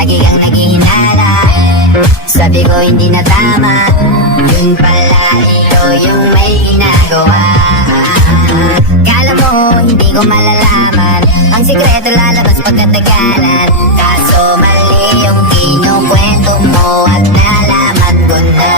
lagi kang naghihinala. Sabi ko hindi na tama, yun pala ikaw yung may ginagawa. Kala mo hindi ko malalaman, ang sikreto lalabas pagkatagalan. Kaso mali yung kinukwento mo at nalaman ko na.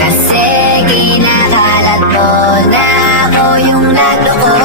Kasi kinakalat mo na ako yung nagloko.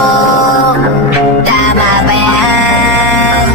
Tama ba yan?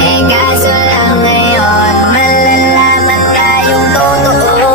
Eh kaso lang ngayon malalaman na yung totoo.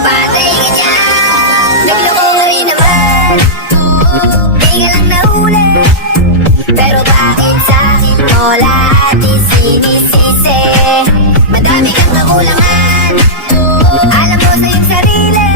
Patay ka dyan, nagloko ka rin naman. Di ka lang nahuli, pero bakit sa'kin mo lahat isinisisi? Madami kang kakulangan, alam mo sa iyong sarili.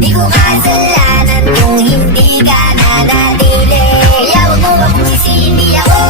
Di ko kasalanan kung hindi ka nanatili. Kaya huwag mo akong sisihin, di ako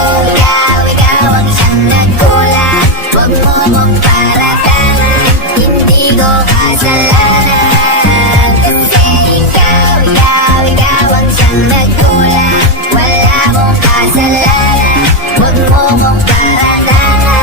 ikaw ang siyang nagkulang. Huwag mo akong paratangan, hindi ko kasalanan. Kasi ikaw ang siyang nagkulang. Wala akong kasalanan, huwag mo akong paratangan.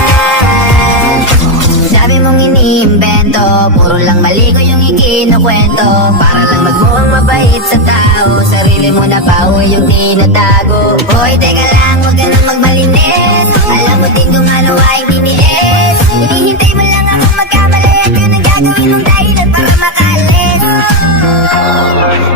Dami mong iniimbento, puro lang mali ko yung ikinukwento. Para lang magmukhang mabait sa tao, sarili mo na pa yung tinatago. Hoy, teka lang, huwag ka nang magmalinis. Alam mo din kung ano ay tiniis. Hinihintay mo lang ako magkamali at yun ang gagawin mong dahilan para makaalis.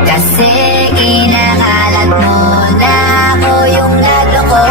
Kasi kinakalat mo na ako yung nagloko.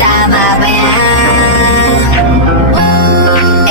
Tama ba yan?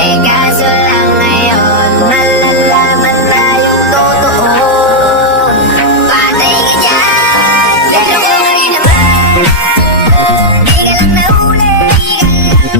Eh kaso lang ngayon malalaman na yung totoo. Patay ka dyan, nagloko ka rin naman. Di ka lang nahuli,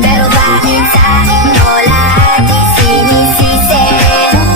pero bakit sa'kin mo lahat isinisisi?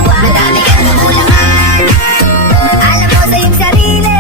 Madami kang kakulangan, alam mo sa iyong sarili.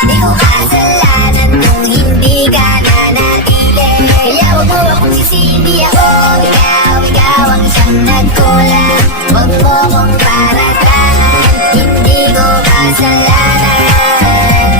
Di ko kasalanan kung hindi ka nanatili. Kaya huwag mo akong sisihin, di ako ikaw ang siyang nagkulang. Huwag mo akong paratangan, hindi ko kasalanan.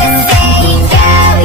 Kasi ikaw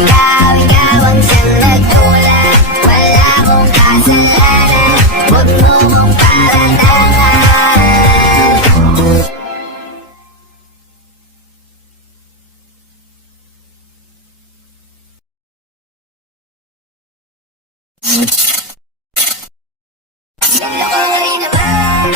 ang siyang nagkulang. Wala akong kasalanan, huwag mo akong paratangan. Nagloko ka rin naman,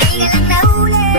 di ka lang nahuli,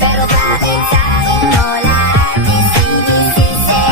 pero bakit sa'kin mo lahat isinisisi?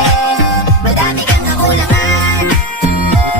Madami kang kakulangan,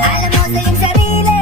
alam mo sa iyong sarili.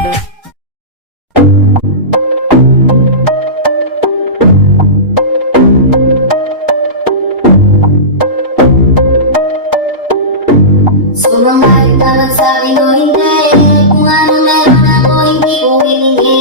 Sumangalit ka lang sa'kin o hindi, kung ano meron ako hindi ko hiningi.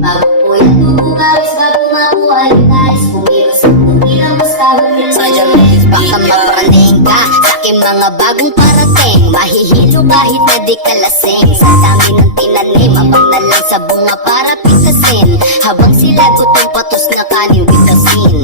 Bago po yan bumabis, bago makuha yung nais, kumilos at kumilang basta humilos. Sadyang bilis baka mapraning ka sa aking mga bagong parating. Mahihilo kahit na di ka lasing, sa dami ng tinanim, abang na lang sa bunga para pitasin. Habang sila gutong patos na kanin with asin.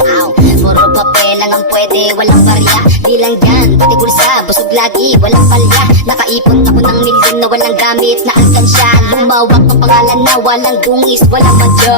Puro papel lang ang pwede, walang barya. Di lang yan, pati bulsa, busog lagi, walang palya. Nakaipon ako ng milyon na walang gamit na alkansya. Lumawak ang pangalan na walang dungis, walang madya.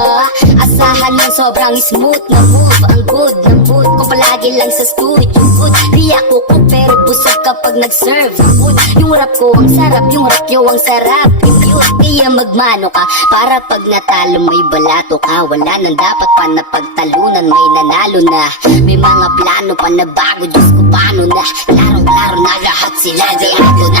Asahan ng sobrang smooth na move, ang good ng mood ko palagi lang sa studio food. Di ako ko pero busog kapag nag-serve food. Yung rap ko ang sarap, yung rap yo ang sarap. Yung cute, kaya magmano ka para pag natalo may balato ka. Wala nang dapat pa na pagtalunan, may nanalo na. May mga plano pa na bago, Diyos ko paano na. Klarong-klaro na lahat sila, diablo na.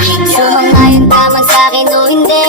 Sumangayon ka man sa'kin o hindi,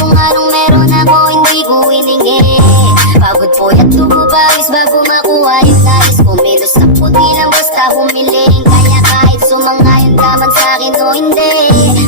kung anong meron ako hindi ko hiningi. Pagod po at tumubawis bago makuha yung nais. Kumilos na puti lang basta humiling. Kaya kahit sumangayon ka man sa'kin o hindi,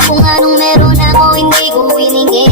kung anong meron ako hindi ko hiningi.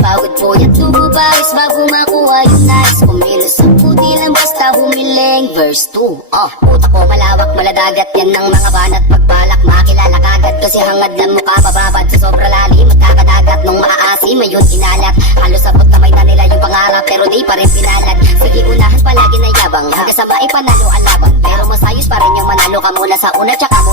Pagod po at tumubawis bago makuha yung nais. Kumilos na puti lang basta humiling. Verse 2, utak ko malawak, maladagat yan ng mga banat. Pagbalak makilala kagad kasi hangad ng mukha mababad sa sobra lalim at kakadagat. Nung maaasim ayun inalat, halos sabot kamay na nila yung pangarap pero di pa rin pinalad. Sige unahan palagi na yabang, hanggang sa maipanalo ang laban. Pero masayos pa rin yung manalo ka mula sa una, tsaka mo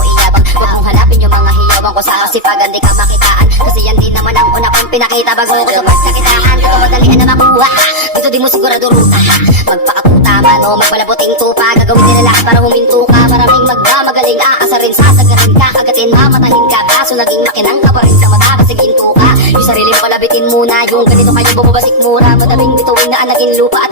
iyabang. Huwag mong hanapin yung mga hiyawan ko sa kasipagan, di ka makitaan. Kasi yan din naman ang una kong pinakita bago ko sa pagkakitaan. Dito madalian na makuha, dito di mo sigurado ruta. Magpakatuta man o magpalabuting tupa, gagawin nila lahat para huminto ka. Maraming magmamagaling, aasarin, sasagarin ka, kagatin, mamatahin ka. Kaso naging makinang ka pa rin sa mata, kasi ginto ka. Yung sarili mo palabitin muna, yung ganito kayo bumabasik mura. Madaming bituin na naging lupa at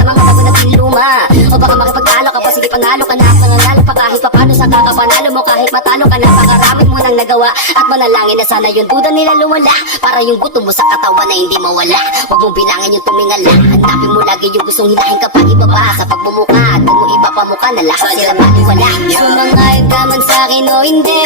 ang mga tago naging luma. O baka makipagtalo ka pa, sige panalo ka na. Nanganalo pa kahit papano sa kakapanalo mo, kahit matalo ka na. Pakaraming mo nang nagawa at manalangin na sana yung duda nila lumala, para yung gutom mo sa katawan na hindi mawala. Huwag mong bilangin yung tumingala, hanapin mo lagi yung gustong hinahin ka pa ibaba. Sa pagmumuka at kung mo iba pa mukha na lahat sila maliwala. Sumangayag ka man sa'kin o hindi,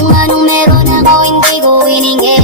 kung anong meron ako hindi ko hiningi.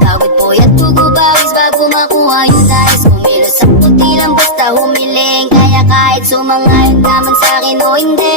Pagod po at gugubawis bago makuha yung nais. Kumilos sa puti lang basta humiling. Kaya kahit sumangayag ka man sa'kin o hindi,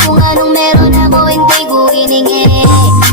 kung anong meron ako hindi ko hiningi.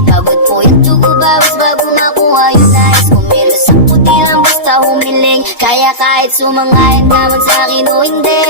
Pagod po at gugubawis bago makuha yung nais. Kumilos sa puti lang basta humiling. Kaya kahit sumangayag ka man sa'kin o hindi,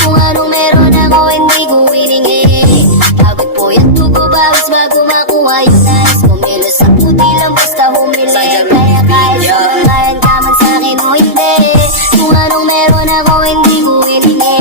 kung anong meron ako hindi ko hiningi. Pagod po at gugubawis bago makuha yung nais. Kumilos sa puti lang basta humiling. Kaya kahit sumangayag ka man sa'kin o hindi, kung anong meron ako hindi ko hiningi.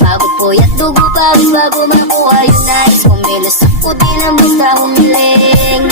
Pagod po at gugubawis bago makuha yung nais. Kumilos sa puti lang basta humiling.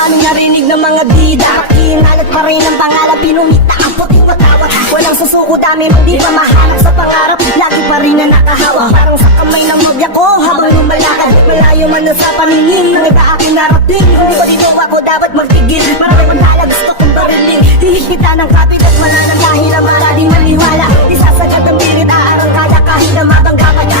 narinig ng mga bida. Makingalat pa rin ang pangalan, pinumita ang puting matawat. Walang susuko, dami mang di pa mahanap sa pangarap. Lagi pa rin na nakahawak, parang sa kamay ng mobya ko habang lumalakad. Malayo man na sa paningin ng iba aking narating. Hindi ko dito ako dapat magtigil, marami pantala gusto kong barilin. Hihigpitan ng kapit at mananang dahil ang maraming maniwala. Isasagat ang birit, aarangkada kahit na mabangga pa niya.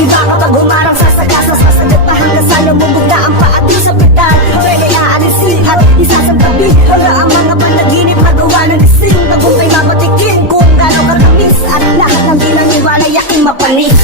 Iba kapag humarang sasagasas, sasagat pa hanggang sa lumubog na ang paati sa pitan. Pwede aalisin at isasantabi hanggang ang mga panaginip magawa ng gising. Tagumpay mapatikin kung gano'n katamis at lahat ng pinaniwala yaking mapanis.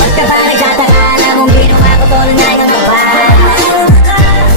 Magkaba nagtataka na kung ginawa ko to ng ngayon mo pa.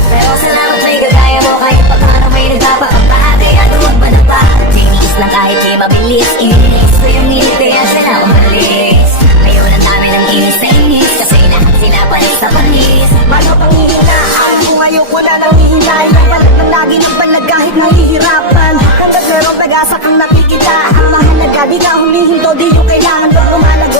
Pero salamat may kagaya mo kahit pa paano may nagpapakapa. Kaya tumagba na pa, tinis lang kahit di mabilis. Inis ko yung init kaya sila umalis. Ngayon ang dami ng inis sa inis, kasi lahat sila panis sa panis. Paano panghihinaan kung ayoko na nang hihinay? Palit ng lagi ng palag kahit nahihirapan. Hanggat merong pag-asa kang nakikita. Ang mahalaga di na humihinto, di yung kailangan pag lumalago.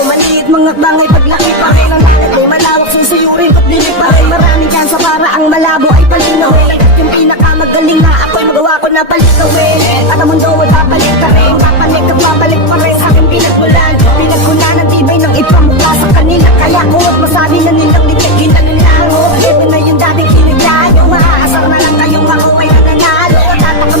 Maliit mga bangay paglaki pa rin ang lahat ay malawak susuyurin ko't diliparin. Marami dyan sa para ang malabo ay palinawin. At yung pinakamagaling na ako'y magawa ko na palitawin. At ang mundo ay papalit ka rin, papalit at babalik pa rin sa aking pinagmulan. Pinagkunan ang tibay ng ipamukha sa kanila. Kaya ko at masabi na nilang litigin na nila ako. Ito na yung dating kiniglaan yung maaasar na lang kayong ako ay nananalo. Tatakam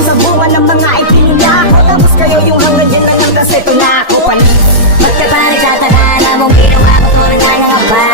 sa buwan ng mga ipinulako. Tapos kayo yung hanggang dyan na lang kasi ito na ako palit. Magkaba nagtataka na kung ginawa ko to ng ngayon pa.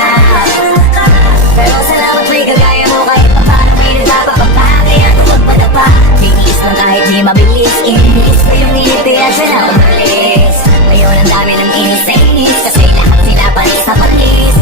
Pero salamat may kagaya mo kahit pa paano may nagpapakapa. Kaya tumagba na pa, tinis lang kahit di mabilis. Inis ko yung init kaya sila umalis. Ngayon ang dami ng inis sa inis, kasi lahat sila panis sa panis.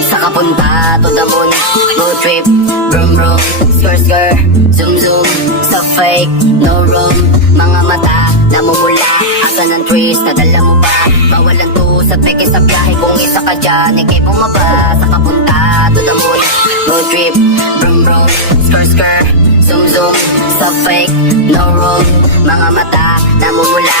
Sa kapunta to the moon, road trip, brum brum, skr skr, zoom zoom. Sa fake, no room, mga mata, namumula. Asan ang trees, nadala mo ba? Bawalan to sa peke sa biyahe. Kung isa ka dyan, ikay bumaba. Sa kapunta to the moon, road trip, brum brum, skr skr, zoom zoom. Sa fake, no room, mga mata, namumula.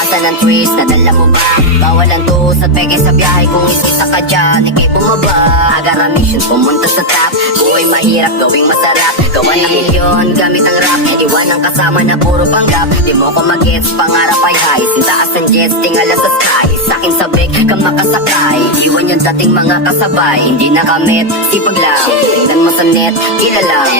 Asan ang trees, nadala mo ba? Bawalan to sa peke sa biyahe. Kung isa ka dyan, ikay bumaba. Agar ang mission, pumunta sa top. Buhay mahirap, gawing masarap. Gawa ng milyon, gamit ang rap. Iwan ang kasama na puro panggap. Di mo ko magets, pangarap ay high. Sintaas ang jets, tingala sa sky. Sa'kin sabik, ka makasakay. Iwan yung dating mga kasabay. Hindi nakamit, sipag lang. Tingnan mo sa net, kilala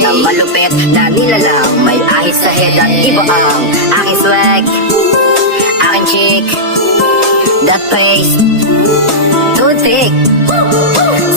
na malupit na nilalang. May ahit sa head at iba ang aking swag, aking chick, that face, too thick.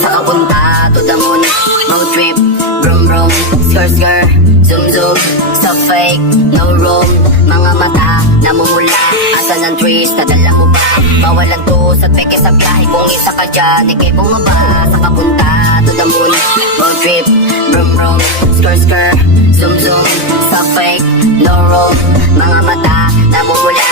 Sa kapunta to the moon, road trip, brum brum, skr skr, zoom zoom. Sa fake, no room, mga mata, namumula. Asan ang trees, nadala mo ba? Bawalan to sa peke sa biyahe. Kung isa ka dyan, ikay bumaba. Sa kapunta to the moon, road trip, brum brum, skr skr, zoom zoom. Sa fake, no room, mga mata, namumula.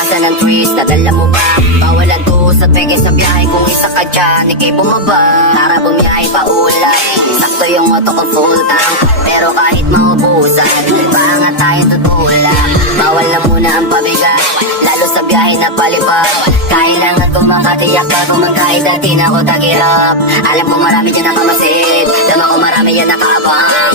Asan ang trees, nadala mo ba? Bawalan to sa peke sa biyahe. Kung isa ka dyan, ikay bumaba. Para bumiyahe pa ulan, sakto yung moto ko full tank. Pero kahit maubusan, paangat tayo tutulak. Bawal na muna ang pabigat, lalo sa biyahe na palipad. Kailangan ko makatiyak bago magkahit at di na ako takirap. Alam ko marami dyan nakamasid, dama ko marami yan nakaabang.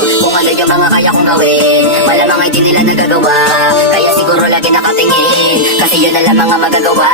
Kung ano yung mga kaya kong gawin, malamang ay di nila nagagawa. Kaya siguro lagi nakatingin, kasi yun na lang mga magagawa.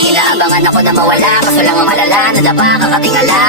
Inaabangan ako na mawala, kaso lang ang malala, nadapa kakatingala.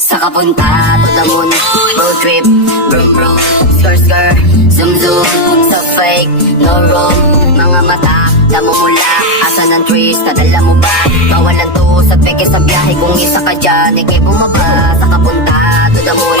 Sa kapunta to the moon, road trip, brum brum, skr skr, zoom zoom. Sa fake, no room, mga mata, namumula. Asan ang trees, nadala mo ba? Bawalan to sa peke sa biyahe. Kung isa ka dyan, ikay bumaba. Sa kapunta to the moon,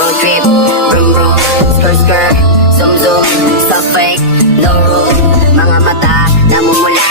road trip, brum brum, skr skr, zoom zoom. Sa fake, no room, mga mata, namumula.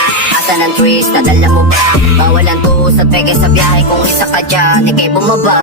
palitan ng twist, nadala mo ba? Bawalan to sa peke sa biyahe, kung isa ka dyan, ikay bumaba.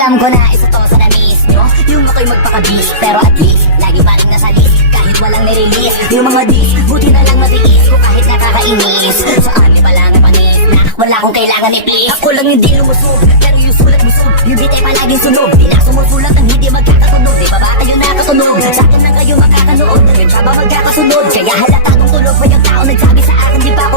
Alam ko na isa to sa na-miss nyo, yung ako'y magpakabis, pero at least lagi pa rin nasa list, kahit walang nirelease. Yung mga dis, buti na lang matiis ko kahit nakakainis. So amin pa lang napanis na wala akong kailangan i-please. Ako lang hindi lumusog, pero yung sulat musog, yung bitay palaging sunog. Di na sumusulat ang hindi magkakatunog, di ba ba kayo nakatunog? Sa akin lang kayo makakanood, yun siya ba magkakasunod? Kaya halatadong tulog pa yung tao nagsabi sa akin di pa ako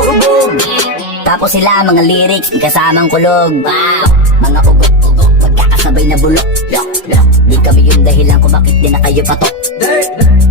ubog. Tapos sila mga lyrics, di kasamang kulog. Wow, mga ugok-ugok, magkakasabay na bulok. Lok, lok, di kami yung dahilan kung bakit di na kayo patok.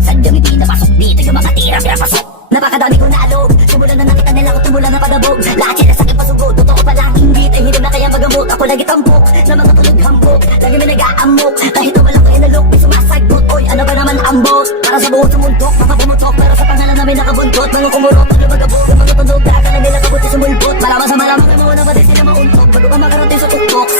Sadyang hindi napasok, dito yung mga tira pinapasok. Napakadami kong naalog, simulan na nakita nila ko tumulan na padabog. Lahat sila sakit pasugod, totoo pa lang inggit, ay hindi na kaya magamot. Ako lagi tampok, na mga tulog hambok, lagi may nag-aamok, kahit na walang ko inalok, may sumasagot. Oy, ano ba naman ambot? Para sa buong sumundok, mapapumutok, pero sa pangalan namin nakabuntot. Mga kumurot, ano magabog, ang mga tunog, akala nila kabuti sumulbot. Malaman sa malaman, kami muna ba din sila mauntok, bago pa makarating sa tuktok,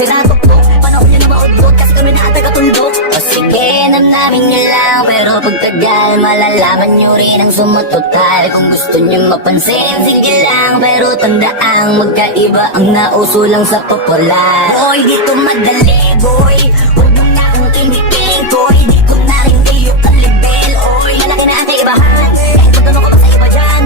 sila tuktok, panahon nyo na maudlot, kasi kami na ata katulbok. O sige, namin nyo lang, pero pagtagal, malalaman nyo rin ang sumatotal. Kung gusto nyo mapansin, sige lang, pero tandaang magkaiba ang nauso lang sa popular. Boy, dito madali, boy, huwag mo na akong kinikilig, boy, dito na rin kayo kalibel, oy, malaki na ang kaibahan, kahit magtanong ka ba sa iba dyan,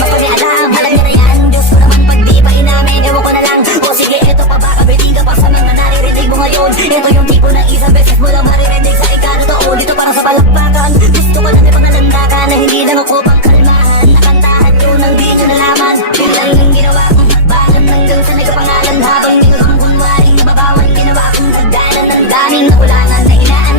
baka di alam, alam nyo na yan, Diyos ko naman pag di pa inamin, ewan ko na lang, o sige, eto pa ba, kabitin ka pa sa mga naririnig mo ngayon, ito yung tipo ng isang beses mo lang maririnig sa ikano to, dito parang sa palakpakan, gusto ko lang ipangalandakan, na hindi lang ako pang kalmahan, nakantahan yun ang di nyo nalaman, yun lang yung ginawa kong hakbanan, hanggang sa nagkapangalan, habang dito kong kunwaring nababawan, ginawa kong hagdanan ng daming nakulangan, na inaan,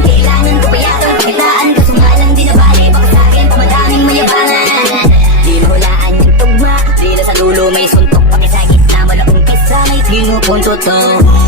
kailangan ko payagan, pakitaan, kasumalang di na bali, baka sa akin, pamadaming mayabangan, di mahulaan yung tugma, di na sa dulo may suntok, pakisagit na malaking kisa, may pinupunto to,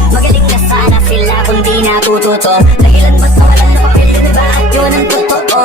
magaling na sana sila kung di natututo, dahilan ba't nawalan na papel, diba at yun ang totoo,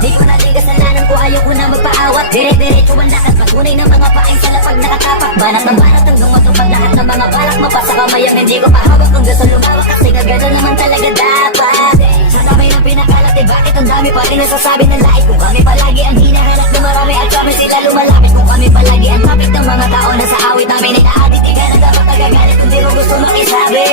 di ko natin kasalanan ko ayaw ko na magpaawat, dire-diretso ang lakas, patunay ng mga paeng sa lapag nakatapak, banat ng banat hanggang matupad lahat ng mga balak, mapasa kamay ang hindi ko pahawak, hanggang sa lumawak, kasi kagada naman talaga dapat, sa dami ng pinakalat, eh bakit ang dami pa rin nasasabi ng lait, kung kami palagi ang hinahanap na marami at kami sila lumalapit, kung kami palagi ang topic ng mga tao na sa awit namin inaadit, ikaw na dapat nagagalit kung di mo gusto makisabi.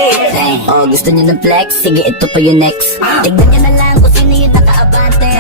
Oh, gusto nyo ng flex? Sige, ito pa yung next. Tignan nyo na lang kung sino yung naka-abante.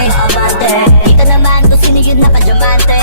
Dito naman kung sino yung naka-diamante.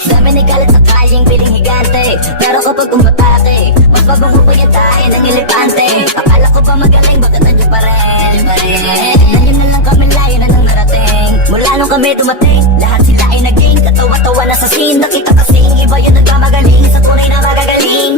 Sabi ni galit sa kayang piling higante, pero kapag umatake, mas mabango pa yung tayo ng elepante. Akala ko pa magaling, bakit nandiyo pa rin? Tignan nyo na lang kami, layo na nang narating. Mula nung kami tumating, lahat sila ay naging katawa-tawa na sa scene. Nakita kasing iba yung nagmamagaling sa tunay na magagaling.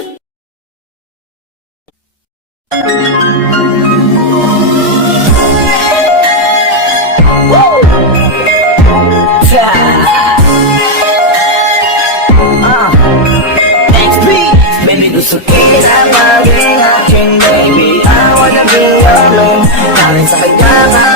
Baby, gusto kita maging aking baby, I wanna be your love. Dahil sa kanya nga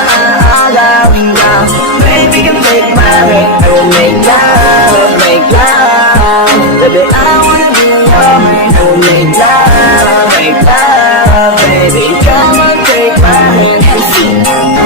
aagawin na, baby, can take my hand, I will make love, make love. Baby, I wanna be your man, I will make love, baby, come and take my hand.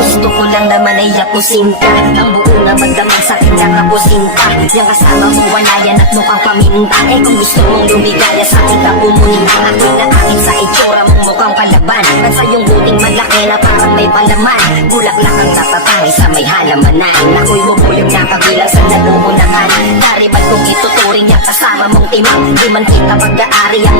Gusto ko lang naman ay yakusin ka, ang buo na magdamag sa akin lang apusin ka. Yung kasama mo wala yan at mukhang paminta, eh kung gusto mong lumigaya sa akin ka pumunta. Akin na akin sa itsura mong mukhang palaban, at sa iyong buting malaki na parang may palaman. Bulaklak ang natatay sa may halamanan, ako'y bubuyog na kabilang sa naluunahan. Karibal kong ituturing yung kasama mong timang, di man kita pag-aari ang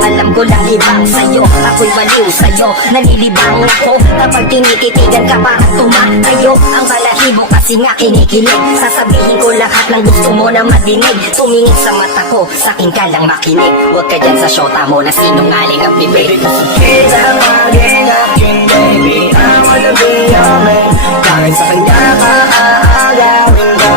alam ko lang ibang sa'yo. Ako'y baliw sa'yo, nalilibang ako kapag tinikitigan ka para tumayo. Ang balahibo kasi nga kinikilig, sasabihin ko lahat ng gusto mo na madinig. Tumingin sa mata ko, sa'kin ka lang makinig, huwag ka dyan sa syota mo na sinungaling ang bibig. Kita maging aking baby, I wanna be your man. Dahil sa kanya ka aagawin ka,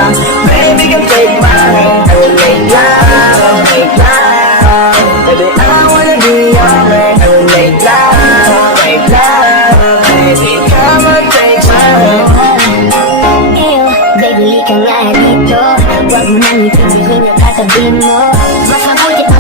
baby, can take my hand, I will make love, make love. Baby, I wanna be your man, I will make love, make love.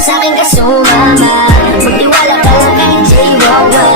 sa'kin ka sumama. Magtiwala ka lang kay J-Wawa.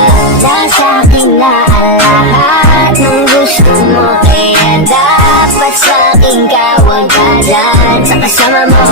Sa'kin na ang lahat ng gusto mo, kaya dapat sa'kin ka huwag ka dyan sa kasama mo.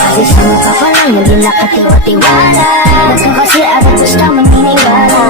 Kasi sa mukha pa lang hindi nakatiwa-tiwala. Ba't ka kasi agad gusto maniniwala?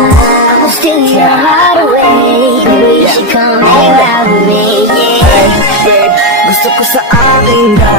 Ako still your heart away. Baby, you should come hang out with me, yeah. Babe, gusto ko sa akin ka.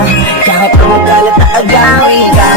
Kahit kumagalat na agawin ka.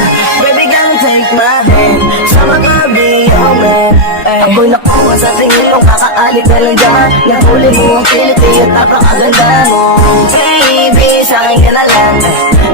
Baby, gonna take my hand. Sama ka, be your man. Ako'y nakuha sa tingin mo, kakaalig ka lang dyan. Nahuli mo ang kiliti at napakaganda mo. Baby, sa'kin ka na lang.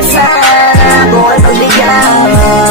Sana ako ay pagbigyan.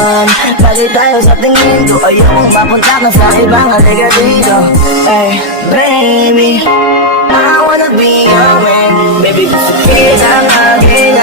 Balik tayo sa tingin ko, ayokong mapunta ka sa ibang halika dito. Ay, baby, I wanna be your man. Baby, gusto kita ang aking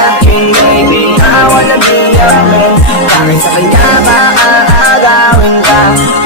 baby. I wanna be your man. Bakit sa kanya ba aagawin ka?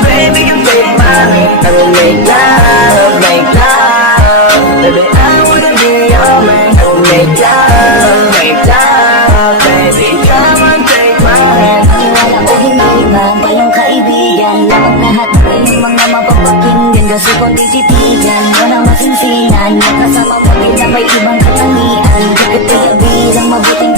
Baby, you take my hand. I will make love, make love. Baby, I wanna be your man. I will make love, make love. Baby, come on, take my hand. Wala ko hinayman pa yung kaibigan. Lamang lahat ko yung mga mapapakinggan. Gusto kong tititigan, walang masinsinan. Nakasama mo din na may ibang katangian. Bakit kaya bilang mabuting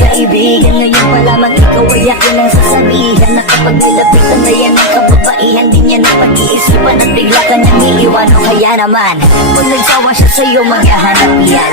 kaibigan? Ngayon pa lamang ikaw ay akin ang sasabihan. Na kapag nilapitan na yan ang kababaihan, di niya na pag-iisipan at bigla ka niyang iiwan. O kaya naman, kung nagsawa siya sa'yo, maghahanap yan.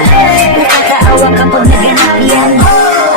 Nakakaawa kapag naganap yan.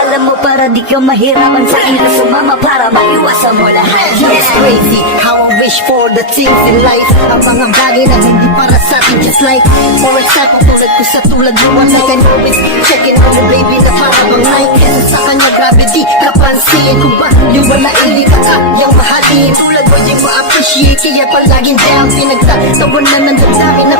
Alam mo para di ka mahirapan sa ilo sumama para maiwasan mo lahat. It's crazy how I wish for the things in life. Ang mga bagay na hindi para sa atin. Just like, for example, tulad ko sa tulad mo. One like I always checking on the baby na parang ang night. Kesa sa kanya grabe di kapansin. Kung ba yung wala hindi ka kayang mahalin. Tulad mo yung ma-appreciate. Kaya palaging down. Pinagtatawan na ng damdamin na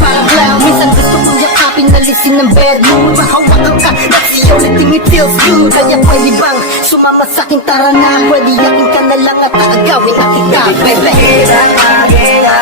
parang clown. Minsan gusto kong yakapin na lisin ng bed mood. Mahawakan ka, that's the only thing it feels good. Kaya pwede bang sumama sa'kin, tara na. Pwede yakin ka na lang at aagawin na kita, baby. Kita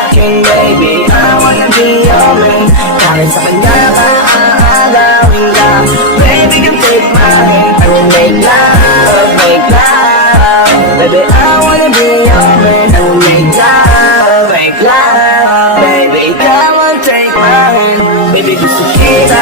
aking baby. I wanna be your man. Kahit sa kanya ka aagawin ka. Baby, you take my hand. I will make love, make love. Baby, I wanna be your man. I will make love, make love. Baby, come on, take my hand. Baby, gusto kita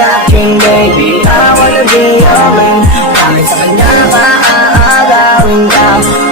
aking baby. I wanna be your man. Kahit sa kanya ka aagawin ka.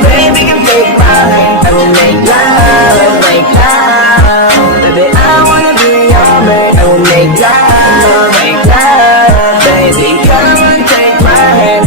Baby, you take my hand. I will make love, make love. Baby, I wanna be your man. I will make love, make love. Baby, come on, take my hand.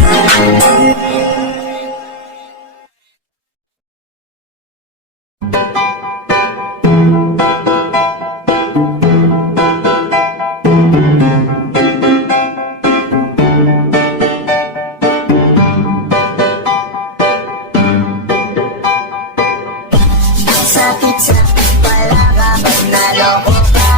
Sakit-sakit pala kapag naloko ka.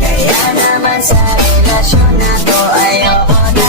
Kaya naman sa relasyon na to ayoko na.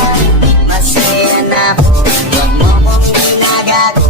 Masaya na ako, huwag mo kong ginagago.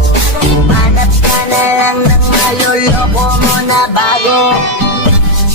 Hanap ka na lang ng maluloko mo na bago.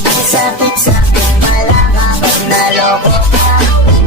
Ang sakit-sakit pala kapag naloko ka.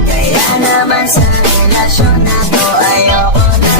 Kaya naman sa relasyon na to ayoko na.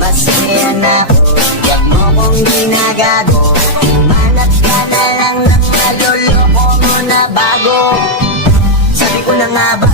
Masaya na ako, huwag mo kong ginagago. Hanap ka na lang ng maluloko mo na bago. Sabi ko na nga ba,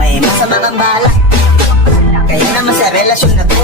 may masama kang balak. Kaya naman sa relasyon na to,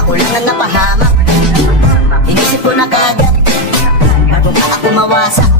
ako lang ang napahamak. Inisip ko na kagad, bago pa ako mawasak.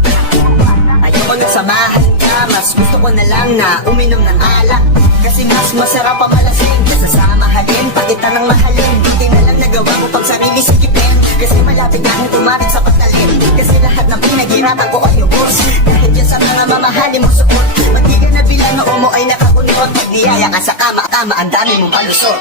Ayoko na samahan ka, mas gusto ko na lang na uminom ng alak. Kasi mas masarap pa malasing kesa sa mahalin, pagkita ng mahalin. Buti na lang nagawa ko pag sarili sikipin. Kasi malapit na akong tumating sa pagtalim. Kasi lahat ng pinaghirapan ko ay ubos. Dahil dyan sa mga mamahalin mo suot. Pag di ka nabilang na umo ay nakakunot. Nagbiyaya ka sa kama, ang dami mong palusot.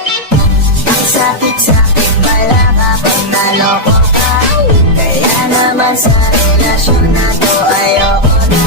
Ang sakit-sakit pala kapag naloko ka. Kaya naman sa relasyon na to ayoko na.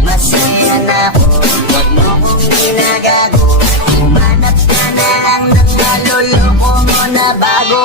Masaya na ako, huwag mo kong ginagago. Manap ka na lang ng maluloko mo na bago.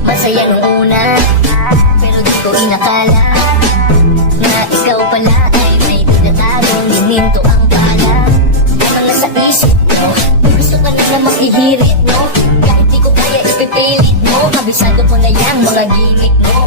Masaya nung una, pero di ko inakala na ikaw pala ay may tinatagong liminto ang pala. Ano na sa isip mo, gusto ka na namang ihirit mo. Kahit di ko kaya ipipilit mo, kabisado ko na yang mga gimmick mo.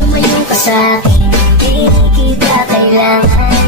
Lumayo ka sa'kin, di kita kailangan.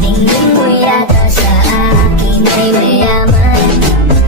Tingin mo yata sa akin ay mayaman.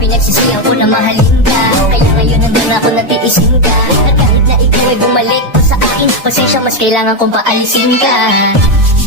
Pinagsisiyan ko na mahalin ka, kaya ngayon hanggang ako natiisin ka. At kahit na ikaw ay bumalik pa sa akin, pasensya mas kailangan kong paalisin ka.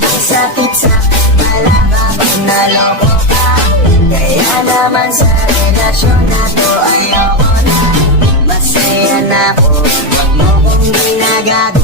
Ang sakit-sakit pala kapag naloko ka. Kaya naman sa relasyon na to ayoko na. Masaya na ako, wag mo kong ginagago.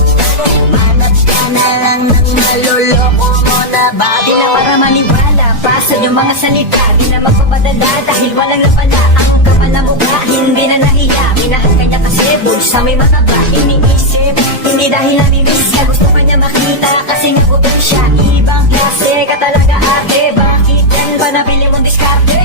Umanap ka na lang ng maluloko mo na bago. Di na para maniwala pa sa iyong mga salita. Di na magpapadala dahil walang lapala. Ang kapal na mukha, hindi na nahiya. Minahal ka niya kasi bulsa may mataba. Iniisip, hindi dahil namimiss ka. Gusto ka niya makita kasi nga putol siya. Ibang klase ka talaga ate. Bakit yan ba nabili mong diskarte?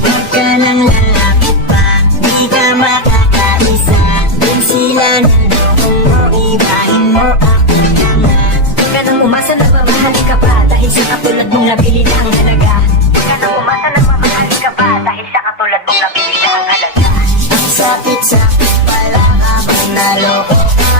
Huwag ka nang lalapit pa, di ka makakaisa. Din sila naloko mo, ibahin mo ako na. Huwag ka nang umasa na mamahalin ka pa, dahil sa katulad mong nabili na ang halaga. Huwag ka nang umasa na mamahalin ka pa, dahil sa katulad mong nabili na ang halaga. Ang sakit-sakit pala kapag naloko ka.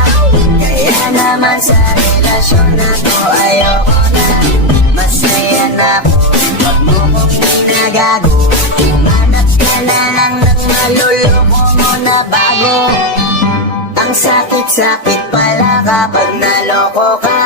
Kaya naman sa relasyon na to ayoko na. Masaya na ako, wag mo kong ginagago. Umanap ka na lang ng maluloko mo na bago. Ang sakit-sakit pala kapag naloko ka.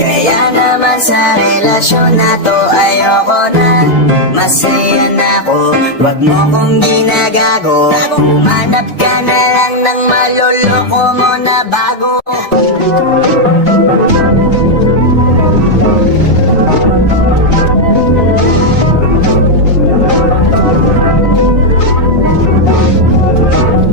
Kaya naman sa relasyon na to ayoko na. Masaya na ako, wag mo kong ginagago. Umanap ka na lang ng maluloko mo na bago.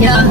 Yeah,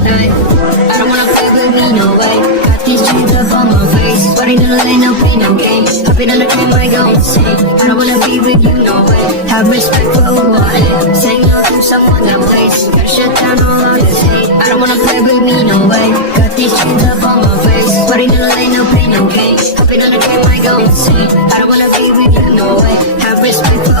hey, I don't wanna play with me, no way. Got these chains up on my face, but ain't no lane, no pain, no gain. Hopping on the train, might go insane. I don't wanna be with you, no way. Have respect for who I am. Say no to someone that plays. Gotta shut down all of this hate. I don't wanna play with me, no way. Got these chains up on my face, but ain't no lane, no pain, no gain. Hopping on the train, might go insane. I don't wanna be with you, no way. Have respect for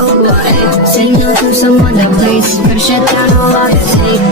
who I am. Say no to someone that plays. Gotta shut down all of this hate.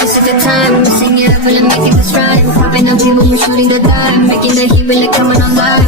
This is the time, missing it up and I'm making this right. Popping up people who shooting the dime, making the heat really coming alive.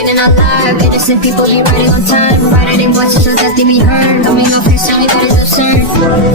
Getting alive, innocent people be writing on time, writing voices so that they be heard. Coming off his only that is absurd.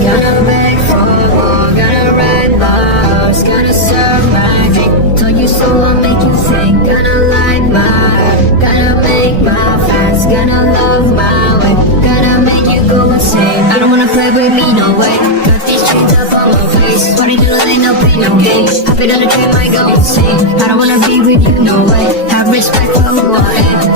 Gonna beg for more, gonna write bars, gonna serve my drink. Told you so, I'll make you think. Gonna light my heart, gonna make my fans, gonna love my way, gonna make you go insane. I don't wanna play with me, no way. Got these chains up on my face, but ain't no lane, no pain, no gain. Hopping on the train, might go insane. I don't wanna be with you, no way. Have respect for who I am.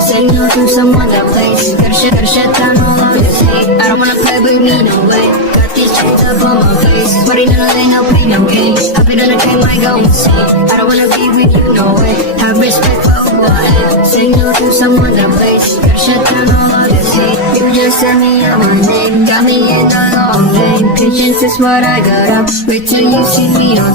Say no to someone that plays. Gotta shut down all of this hate. I don't wanna play with me, no way. Got these chains up on my face, but ain't no lane, no pain, no gain. Hopping on the train, might go insane. I don't wanna be with you, no way. Have respect for who I am. Say no to someone that plays. Gotta shut down all of this hate. You just send me out my name, got me in the long lane. Patience is what I got up. Wait till you see me on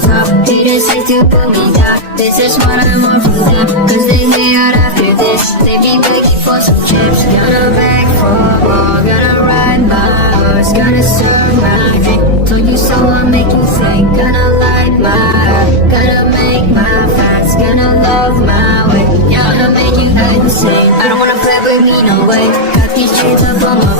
top. Haters say to put me down. This is what I want from them, cause they lay out after this. They be begging for some chips. Gonna beg for more, gonna ride my horse, gonna serve my drink. Told you so, I'll make you think. Gonna light my heart, gonna make my fans, gonna love my way. Gonna make you go insane. I don't wanna play with me, no way. Got these chains up on my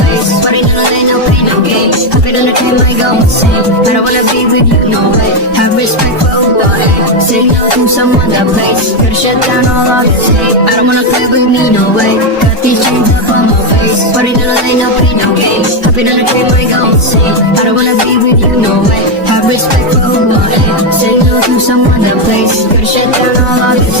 face, but ain't no lane, no pain, no gain. Hopping on the train, might go insane. I don't wanna be with you, no way. Have respect for who I am. Say no to someone that plays. Gotta shut down all of this hate. I don't wanna play with me, no way. Got these chains up on my face, but ain't no lane, no pain, no gain. Hopping on the train, might go insane. I don't wanna be with you, no way. Have respect for who I am. Say no to someone that plays. Gotta shut down all of this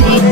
hate.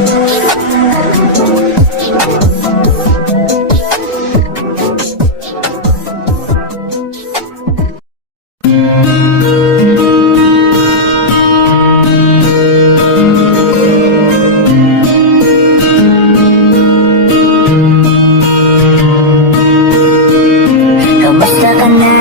Kamusta ka na?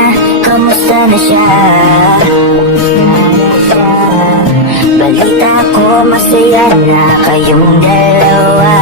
Kamusta na siya? Balita ko masaya na kayong dalawa.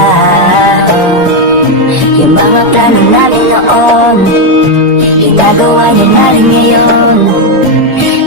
Yung mga plano namin noon, ginagawa niya na rin ngayon.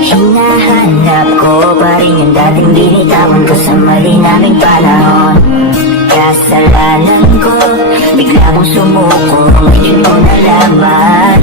Hinahanap ko pa rin yung dating binitawan ko sa mali naming panahon. Kasalanan ko, bigla kong sumuko, ngayon ko nalaman.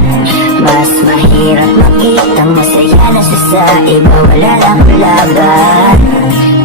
Mas mahirap makitang masaya na siya sa iba, wala lang laban.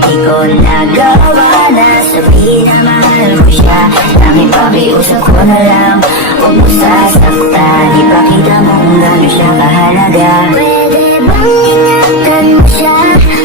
Di ko nagawa na sabihin na mahal ko siya. Tanging pakiusap ko na lang, huwag mo sasaktan. Ipakita mong gano'n siya kahalaga. Pwede bang ingatan mo siya?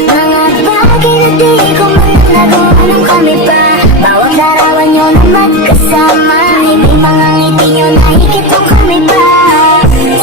Mga bagay na di ko man nagawa nung kami pa. Bawat larawan nyo na magkasama ay may mga ngiti nyo na higit nung kami pa.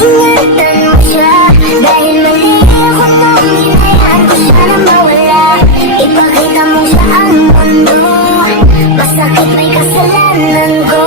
Ingatan mo siya dahil mali ako nung hinayaan ko siya na mawala. Ipakita mo siya ang mundo, masakit may kasalanan ko.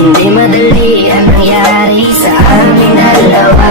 Hindi madali ang nangyari sa aming dalawa.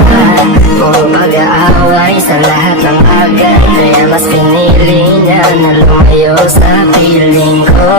Puro pag-aaway sa lahat ng agay, kaya mas pinili niya na lumayo sa piling ko.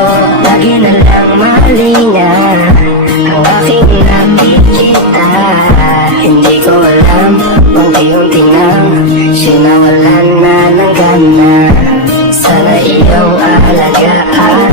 Lagi na lang mali niya ang aking nakikita. Hindi ko alam, unti-unti nang sinawalan na ng gana. Sana iyong alagaan,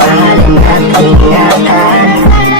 mahalin at ingatan.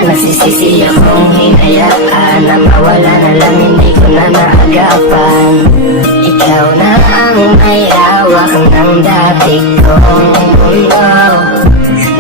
Nagsisisi akong hinayaan na mawala na lang, hindi ko na naagapan. Ikaw na ang may hawak ng dati kong mundo.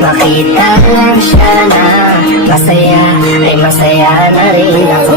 Makita lang siya na masaya, ay masaya na rin ako.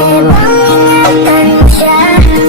Ingatan mo siya,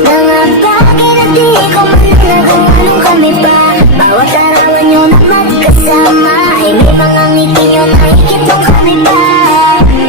mga bagay na di ko man nagawa nung kami pa. Bawat larawan nyo na magkasama ay may mga ngiti nyo na higit nung kami pa.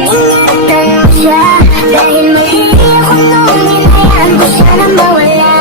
Ingatan mo siya dahil mali ako nung hinayaan ko siya na mawala.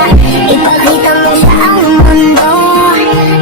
Ipakita mo siya ang mundo,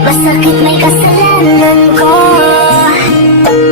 masakit may kasalanan ko.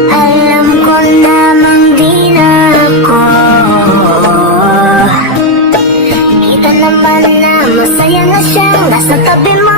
Alam ko namang di na ako. Kita naman na masaya na siyang nasa tabi mo.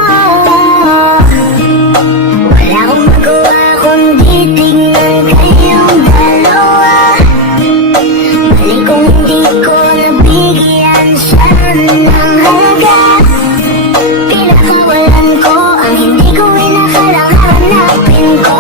Wala akong magawa kundi tingnan kayong dalawa. Mali kung hindi ko nabigyan siya ng halaga. Pinakawalan ko ang hindi ko inakalang hanapin ko.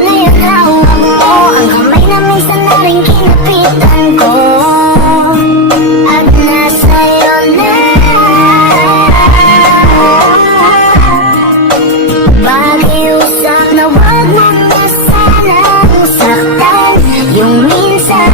Ngayon hawak mo ang kamay na minsan na rin kinapitan ko. At nasa'yo na pakiusap na wag mo na sanang saktan. Yung minsan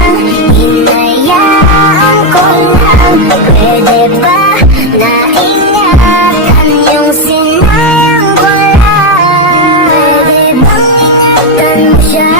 hinayaan ko lang. Pwede ba na ingatan yung sinayang ko lang? Pwede bang ingatan mo siya?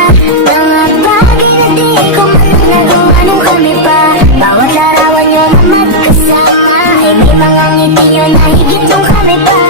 Mga bagay na di ko man nagawa nung kami pa. Bawat larawan nyo na magkasama ay may mga ngiti nyo na higit nung kami pa.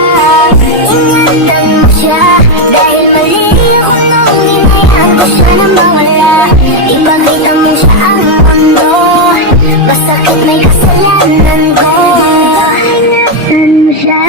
Ingatan mo siya dahil mali ako nung hinayaan ko siya na mawala. Ipakita mo siya ang mundo, masakit may kasalanan ko. Ingatan mo siya,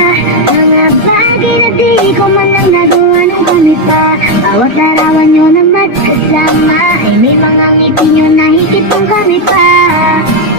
mga bagay na di ko man lang nagawa nung kami pa. Bawat larawan nyo na magkasama ay may mga ngiti nyo na higit nung kami pa.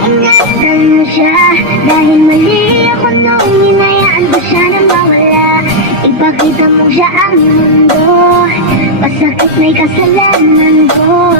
Ingatan mo siya dahil mali ako nung hinayaan ko siya na mawala. Ipakita mo siya ang mundo, masakit may kasalanan ko.